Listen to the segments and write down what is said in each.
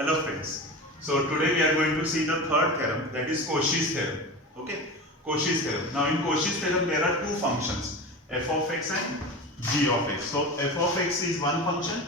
Hello friends. So today we are going to see the third theorem, that is Cauchy's theorem. Okay, Cauchy's theorem. Now in Cauchy's theorem there are two functions, f of x and g of x. So f of x is one function,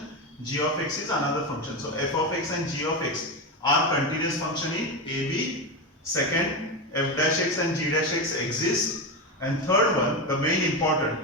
g of x is another function. So f of x and g of x are continuous function in a, b. Second, f dash x and g dash x exist. And third one, the main important,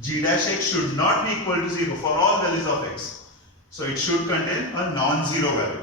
g dash x should not be equal to 0 for all values of x. So it should contain a non-zero value,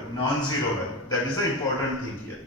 That is the important thing here.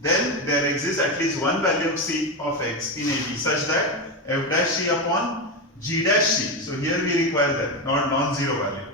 Then there exists at least one value of c of x in AB such that f dash c upon g dash c. So here we require that, not non-zero value.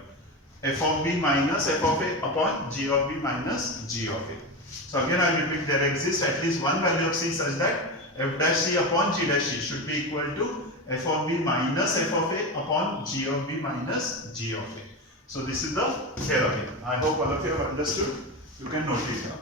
F of b minus f of a upon g of b minus g of a. So again I repeat, there exists at least one value of c such that f dash c upon g dash c should be equal to f of b minus f of a upon g of b minus g of a. So this is the theorem here. I hope all of you have understood. You can note it down.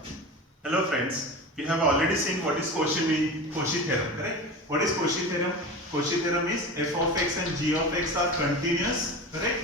Hello friends, we have already seen what is Cauchy theorem, correct? What is Cauchy theorem? Cauchy theorem is f of x and g of x are continuous, correct?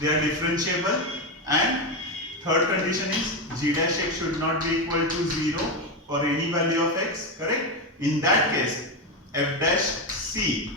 They are differentiable, and third condition is g dash x should not be equal to 0 for any value of x, correct? In that case, f dash c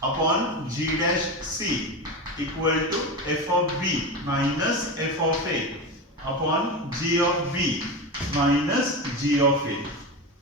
upon g dash c equal to f of b minus f of a upon g of b minus g of a,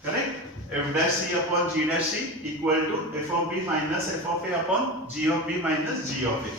correct? F dash c upon g dash c equal to f of b minus f of a upon g of b minus g of a.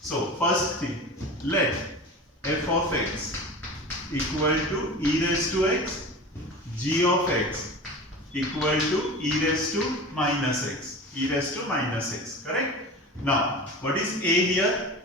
So first thing, let f of x equal to e raised to x, g of x equal to e raised to minus x, correct? Now, what is a here?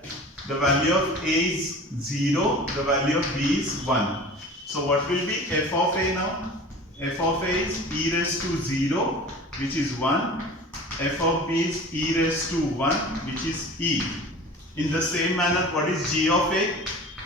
The value of a is 0, the value of b is 1. So what will be f of a now? F of a is e raised to 0, which is 1. F of b is e raised to 1, which is e. In the same manner, what is g of a?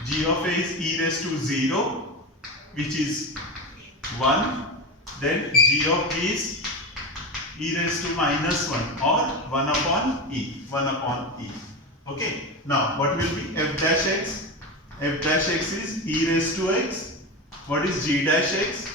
G of a is e raised to 0, which is 1. Then g of b is e raised to minus 1 or 1 upon e. Okay. Now what will be f dash x? F dash x is e raised to x. What is g dash x?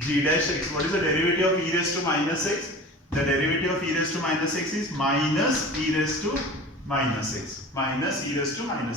G dash x. What is the derivative of e raised to minus x? The derivative of e raised to minus x is minus e raised to minus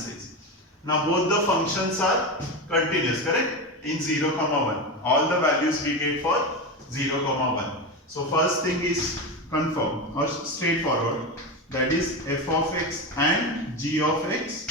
x. Now both the functions are continuous, correct? In 0, 1. All the values we get for 0, 1. So first thing is confirm or straightforward, that is f of x and g of x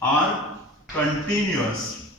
are continuous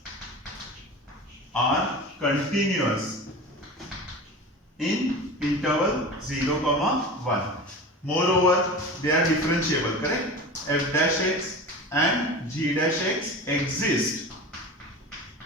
in interval 0, 1. Moreover, they are differentiable, correct? F dash x and g dash x exist.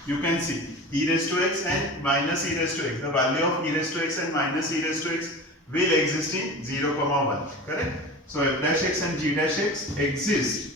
You can see e raised to x and minus e raised to x. The value of e raised to x and minus e raised to x will exist in 0, 1. Correct? So f dash x and g dash x exist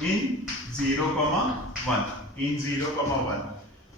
in 0, 1.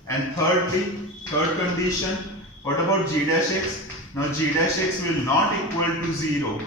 And thirdly, third condition, what about g dash x? Now g dash x will not equal to 0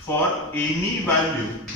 for any value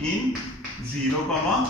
in 0, 1.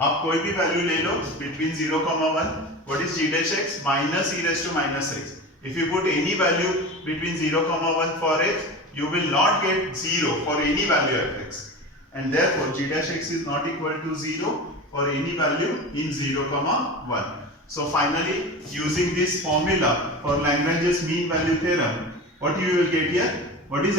आप कोई भी value ले लो between 0, 1. What is g dash x? Minus e raised to minus x. If you put any value between 0, 1 for x, you will not get 0 for any value of x. And therefore g dash x is not equal to 0 for any value in 0, 1. So finally, using this formula for Lagrange's mean value theorem, what you will get here? What is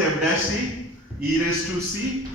f dash c? E raised to c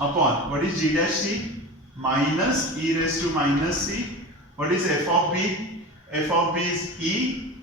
upon what is g dash c? Minus e raised to minus c. What is f of b? F of b is e.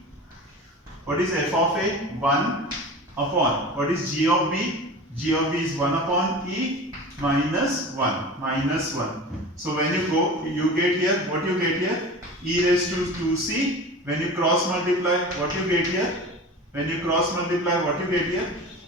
What is f of a? 1 upon what is g of b? G of b is 1 upon e minus 1. So when you go, you get here, what you get here? E raised to 2c. When you cross multiply, what you get here?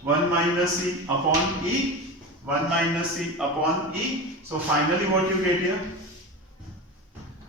1 minus c upon e. So finally what you get here?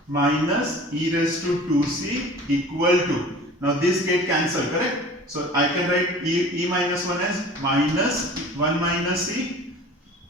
Minus e raised to 2c equal to. Now this get cancelled, correct? So I can write e minus 1 as minus 1 minus c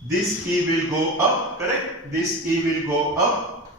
this e will go up, correct? This e will go up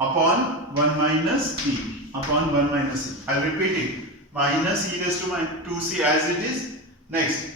upon 1 minus e, upon 1 minus e. I'll repeat it. Minus e raised to 2c as it is. Next,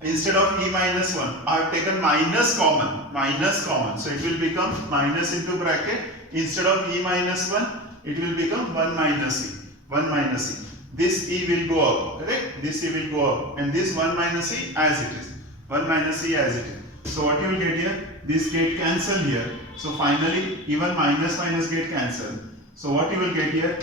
instead of e minus 1, I have taken minus common, so it will become minus into bracket. Instead of e minus 1, it will become 1 minus e, 1 minus e. This e will go up, correct? This e will go up, and this 1 minus e as it is, 1 minus e as it is. So what you will get here? This get cancelled here. So finally, even minus minus get cancelled. So what you will get here?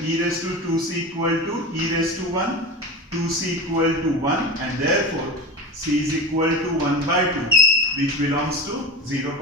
E raised to 2c equal to e raised to 1, 2c equal to 1, and therefore c is equal to 1 by 2, which belongs to 0,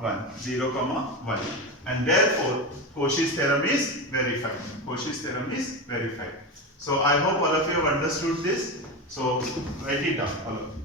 1, 0, 1. And therefore, Cauchy's theorem is verified. Cauchy's theorem is verified. So I hope all of you have understood this. So write it down, all of you.